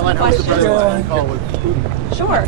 some questions. Sure.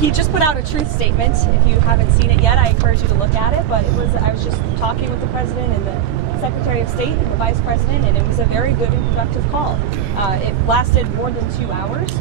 He just put out a truth statement. If you haven't seen it yet, I encourage you to look at it. But I was just talking with the president and the Secretary of State and the Vice President, and it was a very good and productive call. It lasted more than 2 hours.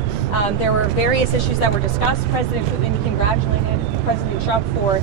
There were various issues that were discussed. President Putin congratulated President Trump for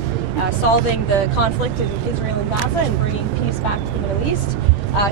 solving the conflict in Israel and Gaza and bringing peace back to the Middle East.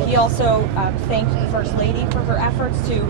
He also thanked the First Lady for her efforts to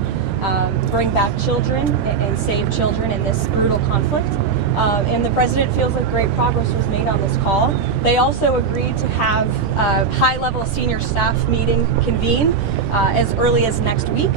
bring back children and save children in this brutal conflict. And the president feels like great progress was made on this call. They also agreed to have a high-level senior staff meeting convene as early as next week,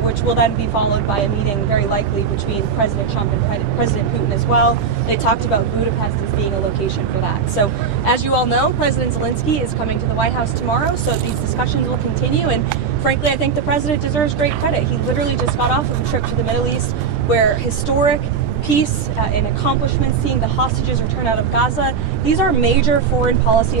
which will then be followed by a meeting very likely between President Trump and President Putin as well. They talked about Budapest as being a location for that. So as you all know, President Zelensky is coming to the White House tomorrow, so these discussions will continue. And frankly, I think the president deserves great credit. He literally just got off of a trip to the Middle East where historic peace and accomplishments, seeing the hostages return out of Gaza. These are major foreign policy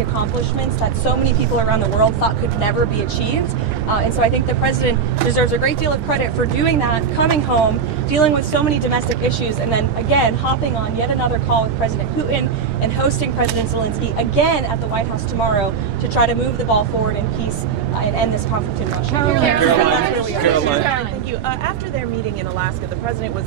accomplishments that so many people around the world thought could never be achieved. And so I think the president deserves a great deal of credit for doing that, coming home, dealing with so many domestic issues, and then again hopping on yet another call with President Putin and hosting President Zelensky again at the White House tomorrow to try to move the ball forward in peace and end this conflict in Russia. Caroline. Thank you. After their meeting in Alaska, the president was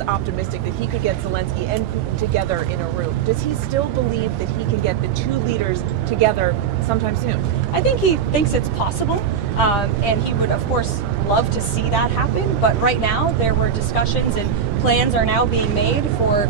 optimistic that he could get Zelensky and Putin together in a room. Does he still believe that he can get the two leaders together sometime soon? I think he thinks it's possible, and he would, of course, love to see that happen. But right now, there were discussions and plans are now being made for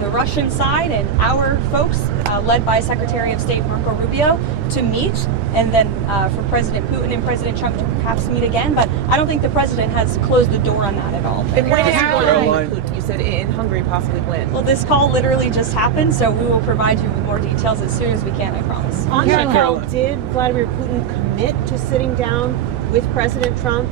the Russian side and our folks, led by Secretary of State Marco Rubio, to meet, and then for President Putin and President Trump to perhaps meet again. But I don't think the president has closed the door on that at all. And when is he going to Putin? You said in Hungary, possibly when? Well, this call literally just happened, so we will provide you with more details as soon as we can, I promise. On that call, did Vladimir Putin commit to sitting down with President Trump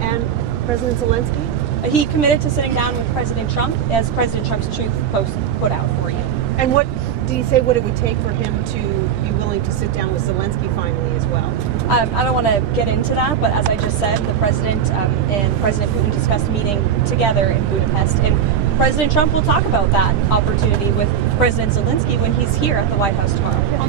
and President Zelensky? He committed to sitting down with President Trump, as President Trump's truth post put out for you. And what did he say what it would take for him to be willing to sit down with Zelensky finally as well? I don't want to get into that, but as I just said, the president and President Putin discussed meeting together in Budapest, and President Trump will talk about that opportunity with President Zelensky when he's here at the White House tomorrow.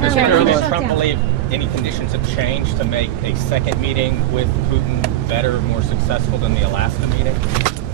Does President Trump believe any conditions have changed to make a second meeting with Putin better, more successful than the Alaska meeting?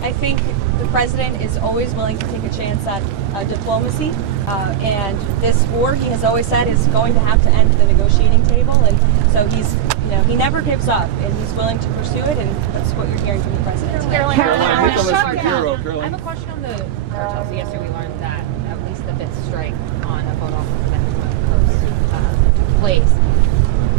I think the president is always willing to take a chance at diplomacy, and this war, he has always said, is going to have to end at the negotiating table, and so he never gives up, and he's willing to pursue it, and that's what you're hearing from the president today. I have a question on the cartels. Yesterday we learned that at least the fifth strike on a boat off of the Venezuela coast took place.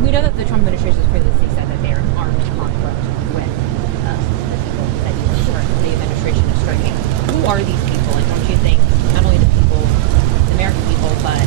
We know that the Trump administration has previously said that they are in armed conflict with the people that the administration is striking. Who are these people, and don't you think not only the people, the American people, but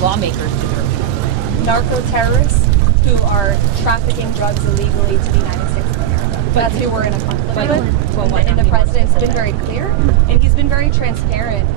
lawmakers deserve to know? Narco terrorists who are trafficking drugs illegally to the United States of America. That's who we're in a conflict with. And the president's been very clear, and he's been very transparent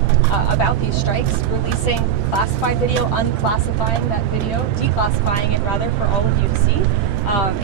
about these strikes, releasing classified video, unclassifying that video, declassifying it rather for all of you to see,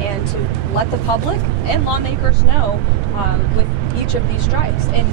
and to let the public and lawmakers know with each of these strikes. And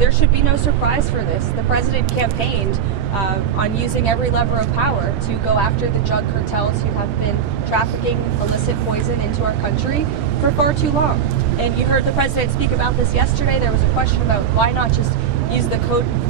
there should be no surprise for this. The president campaigned on using every lever of power to go after the drug cartels who have been trafficking illicit poison into our country for far too long. And you heard the president speak about this yesterday. There was a question about why not just use the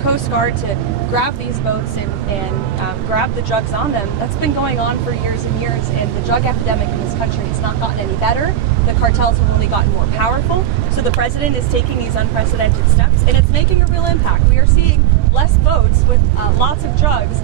Coast Guard to grab these boats and grab the drugs on them. That's been going on for years and years, and the drug epidemic in this country has not gotten any better. The cartels have only gotten more powerful. So the president is taking these unprecedented steps, and it's making a real impact. We are seeing less boats with lots of drugs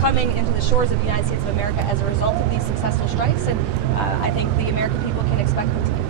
coming into the shores of the United States of America as a result of these successful strikes, and I think the American people can expect them to continue.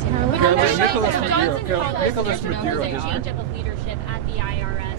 Nicholas Maduro, a change of leadership at the IRS,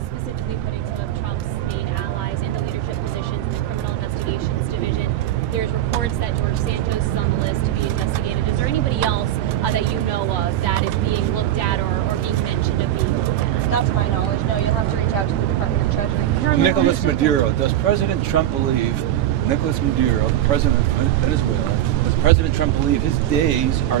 specifically putting some of Trump's main allies in the leadership positions in the Criminal Investigations Division. There's reports that George Santos is on the list to be investigated. Is there anybody else that you know of that is being looked at or being mentioned of being looked at? Not to my knowledge, no. You'll have to reach out to the Department of Treasury. Nicholas Maduro. Does President Trump believe, Nicholas Maduro, the president of Venezuela, does President Trump believe his days are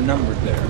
numbered there?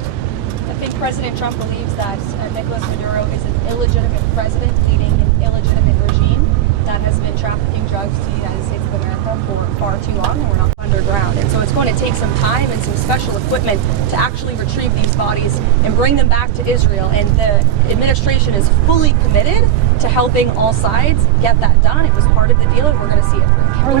I think President Trump believes that Nicolas Maduro is an illegitimate president leading an illegitimate regime that has been trafficking drugs to the United States of America for far too long, and we're not underground. And so it's going to take some time and some special equipment to actually retrieve these bodies and bring them back to Israel. And the administration is fully committed to helping all sides get that done. It was part of the deal, and we're going to see it through.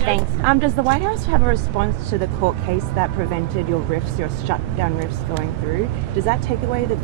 Thanks. Does the White House have a response to the court case that prevented your shutdown rifts going through? Does that take away the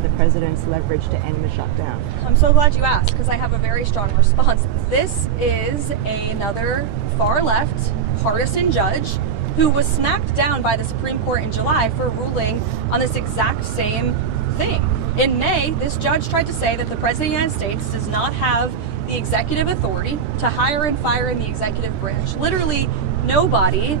president's leverage to end the shutdown? I'm so glad you asked, because I have a very strong response. This is another far-left partisan judge who was smacked down by the Supreme Court in July for ruling on this exact same thing. In May, this judge tried to say that the President of the United States does not have the executive authority to hire and fire in the executive branch. Literally, nobody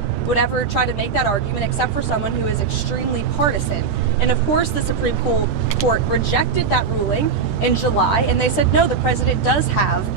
would ever try to make that argument except for someone who is extremely partisan. And of course, the Supreme Court rejected that ruling in July, and they said, no, the president does have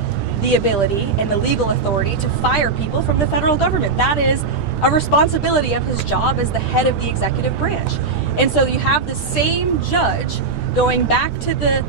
the ability and the legal authority to fire people from the federal government. That is a responsibility of his job as the head of the executive branch. And so you have the same judge going back to the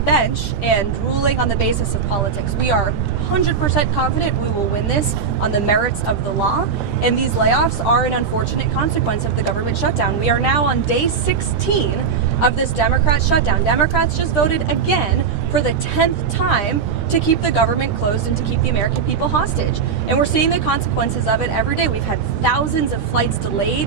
bench and ruling on the basis of politics. We are 100% confident we will win this on the merits of the law, and these layoffs are an unfortunate consequence of the government shutdown. We are now on day 16 of this Democrat shutdown. Democrats just voted again for the 10th time to keep the government closed and to keep the American people hostage. And we're seeing the consequences of it every day. We've had thousands of flights delayed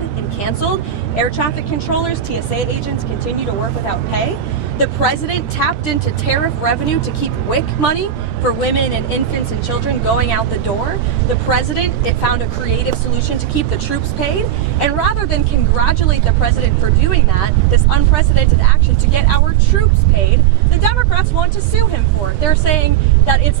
and canceled. Air traffic controllers, TSA agents continue to work without pay. The president tapped into tariff revenue to keep WIC money for women and infants and children going out the door. The president found a creative solution to keep the troops paid. And rather than congratulate the president for doing that, this unprecedented action to get our troops paid, the Democrats want to sue him for it. They're saying that it's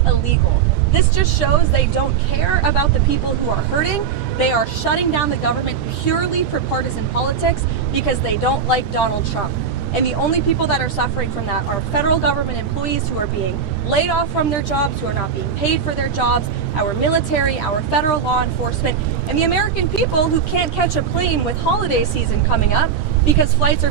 illegal. This just shows they don't care about the people who are hurting. They are shutting down the government purely for partisan politics because they don't like Donald Trump. And the only people that are suffering from that are federal government employees who are being laid off from their jobs, who are not being paid for their jobs, our military, our federal law enforcement, and the American people who can't catch a plane with holiday season coming up because flights are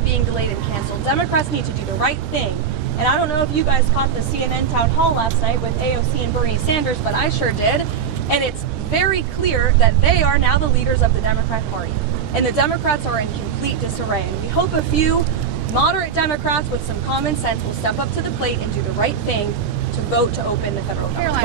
being delayed and canceled. Democrats need to do the right thing. And I don't know if you guys caught the CNN town hall last night with AOC and Bernie Sanders, but I sure did. And it's very clear that they are now the leaders of the Democrat Party. And the Democrats are in complete disarray. And we hope a few moderate Democrats with some common sense will step up to the plate and do the right thing to vote to open the federal government.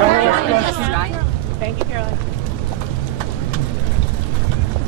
Thank you, Caroline.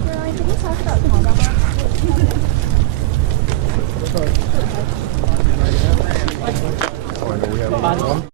Caroline, can you talk about the Oh, I know we have one.